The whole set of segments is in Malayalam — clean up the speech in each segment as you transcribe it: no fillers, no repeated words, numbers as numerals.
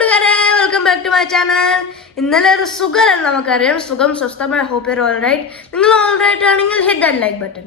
കൂട്ടുകാരെ, welcome back to my channel. ഇന്നലെ ഒരു സുഖം നമുക്കറിയാം, സുഖം സ്വസ്ഥമായ. Hope you all right. നിങ്ങൾ ഓൾ റൈറ്റ് ആണെങ്കിൽ hit that like button.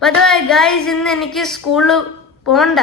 By the way guys, ഇന്ന് എനിക്ക് സ്കൂളിൽ പോകണ്ട,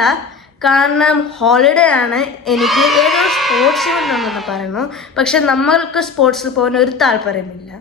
കാരണം ഹോളിഡേ ആണ്. എനിക്ക് ഏതോ സ്പോർട്സ് ഇവന്റ് ഉണ്ടെന്ന് പറയുന്നു. പക്ഷെ നമ്മൾക്ക് സ്പോർട്സിൽ പോകാൻ ഒരു താല്പര്യമില്ല.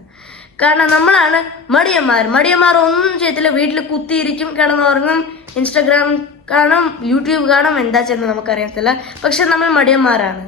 കാരണം നമ്മളാണ് മടിയന്മാർ ഒന്നും ചെയ്തില്ല, വീട്ടിൽ കുത്തിയിരിക്കും, കിടന്നുറങ്ങും, ഇൻസ്റ്റഗ്രാം കാണും, യൂട്യൂബ് കാണും, എന്താ ചെയ്യുന്നത് നമുക്കറിയത്തില്ല. പക്ഷെ നമ്മൾ മടിയന്മാരാണ്.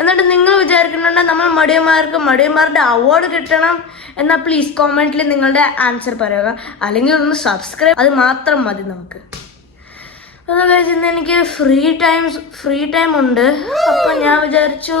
എന്നിട്ട് നിങ്ങൾ വിചാരിക്കുന്നുണ്ട് നമ്മൾ മടിയന്മാരുടെ അവാർഡ് കിട്ടണം എന്നാൽ പ്ലീസ് കോമെന്റിൽ നിങ്ങളുടെ ആൻസർ പറയുക, അല്ലെങ്കിൽ ഒന്ന് സബ്സ്ക്രൈബ്, അത് മാത്രം മതി നമുക്ക്. അതുകൊണ്ട് ഇന്ന് എനിക്ക് ഫ്രീ ടൈം ഉണ്ട്. അപ്പം ഞാൻ വിചാരിച്ചു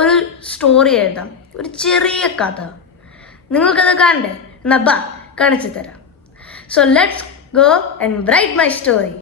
ഒരു സ്റ്റോറി എഴുതാം, ഒരു ചെറിയ കഥ. നിങ്ങൾക്കത് കാണണ്ടേ? എന്നാ ബാ, കാണിച്ചു തരാം. So let's go and write my story.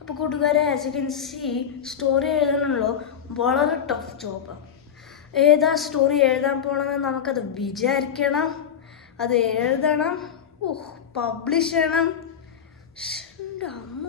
അപ്പോൾ കൂട്ടുകാരെ, as you can see, story എഴുതാനുള്ള വളരെ ടഫ് ജോബാണ്. ഏതാ സ്റ്റോറി എഴുതാൻ പോകണമെന്ന് നമുക്കത് വിചാരിക്കണം, അത് എഴുതണം, പബ്ലിഷ് ചെയ്യണം. എൻ്റെ അമ്മ,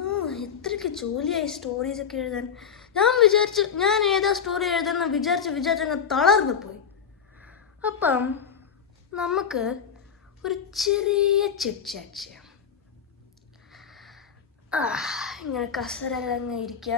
എത്രയ്ക്ക് ജോലിയായി സ്റ്റോറീസൊക്കെ എഴുതാൻ. ഞാൻ ഏതാ സ്റ്റോറി എഴുതാമെന്ന് വിചാരിച്ചങ്ങ് തളർന്നു പോയി. അപ്പം നമുക്ക് ഒരു ചെറിയ ചിറ്റ് ചാറ്റ് ചെയ്യാം. ഇങ്ങനെ കസരങ്ങ് ഇരിക്കുക.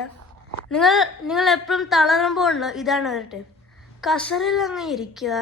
നിങ്ങൾ എപ്പോഴും തളരുമ്പോൾ ഉള്ള ഇതാണ് ഒരു ടിപ്പ്. കസരയിലങ്ങ് ഇരിക്കുക,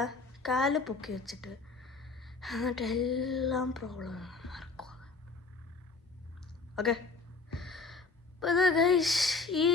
കാല് പൊക്കി വെച്ചിട്ട്, എന്നിട്ട് എല്ലാം പ്രോബ്ലം മറക്കുക. ഓക്കെ. അപ്പോൾ ഇത് ഗൈസ്, ഈ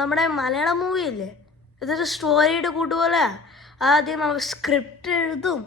നമ്മുടെ മലയാളം മൂവിയില്ലേ, ഇതൊരു സ്റ്റോറിയുടെ കൂട്ടുപോലെ. ആദ്യം അവർ സ്ക്രിപ്റ്റ് എഴുതും,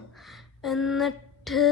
എന്നിട്ട്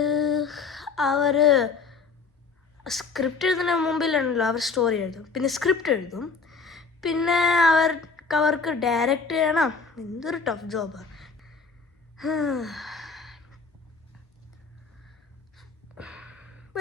അവർ സ്ക്രിപ്റ്റ് എഴുതുന്നതിന് മുമ്പിലുണ്ടല്ലോ അവർ സ്റ്റോറി എഴുതും, പിന്നെ സ്ക്രിപ്റ്റ് എഴുതും, പിന്നെ അവർക്ക് ഡയറക്റ്റ് ചെയ്യണം. എന്തൊരു ടഫ് ജോബാണ്.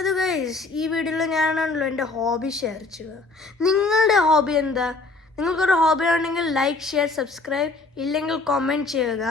ഇത് ഗൈസ്, ഈ വീഡിയോയിൽ ഞാനാണല്ലോ എൻ്റെ ഹോബി ഷെയർ ചെയ്യുക. നിങ്ങളുടെ ഹോബി എന്താ? നിങ്ങൾക്കൊരു ഹോബി ഉണ്ടെങ്കിൽ ലൈക്ക്, ഷെയർ, സബ്സ്ക്രൈബ്, ഇല്ലെങ്കിൽ കമൻറ്റ് ചെയ്യുക,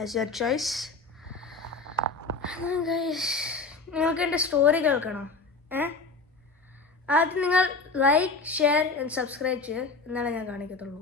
ആസ് യുവർ ചോയ്സ്. ഗൈസ്, നിങ്ങൾക്ക് എൻ്റെ സ്റ്റോറി കേൾക്കണം. ആദ്യം നിങ്ങൾ ലൈക്ക്, ഷെയർ ആൻഡ് സബ്സ്ക്രൈബ് ചെയ്യുക, എന്നാലേ ഞാൻ കാണിക്കത്തുള്ളൂ.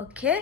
ഓക്കെ.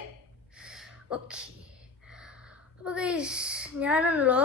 അപ്പോൾ ഗൈസ്, ഞാനാണല്ലോ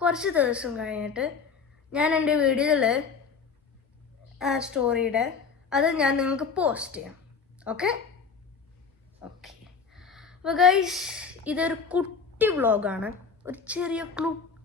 കുറച്ച് ദിവസം കഴിഞ്ഞിട്ട് ഞാൻ എൻ്റെ വീഡിയോയിൽ ആ സ്റ്റോറിയുടെ അത് ഞാൻ നിങ്ങൾക്ക് പോസ്റ്റ് ചെയ്യാം. ഓക്കെ. അപ്പോൾ ഗൈസ്, ഇതൊരു കുട്ടി വ്ളോഗാണ്, ഒരു ചെറിയ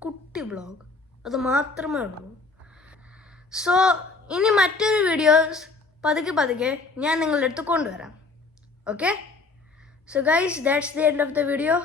കുട്ടി വ്ളോഗ്, അത് മാത്രമേ ഉള്ളൂ. സോ ഇനി മറ്റൊരു വീഡിയോസ് പതുക്കെ ഞാൻ നിങ്ങളുടെ അടുത്ത് കൊണ്ടുവരാം. Okay. So guys, that's the end of the video.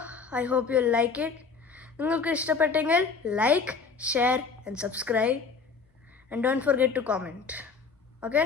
I hope you like it. നിങ്ങൾക്ക് ഇഷ്ടപ്പെട്ടെങ്കിൽ like, share and subscribe and don't forget to comment. Okay.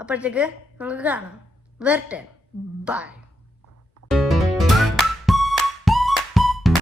അപ്പോഴത്തേക്ക് നമുക്ക് കാണാം. വരട്ടെ. ബൈ.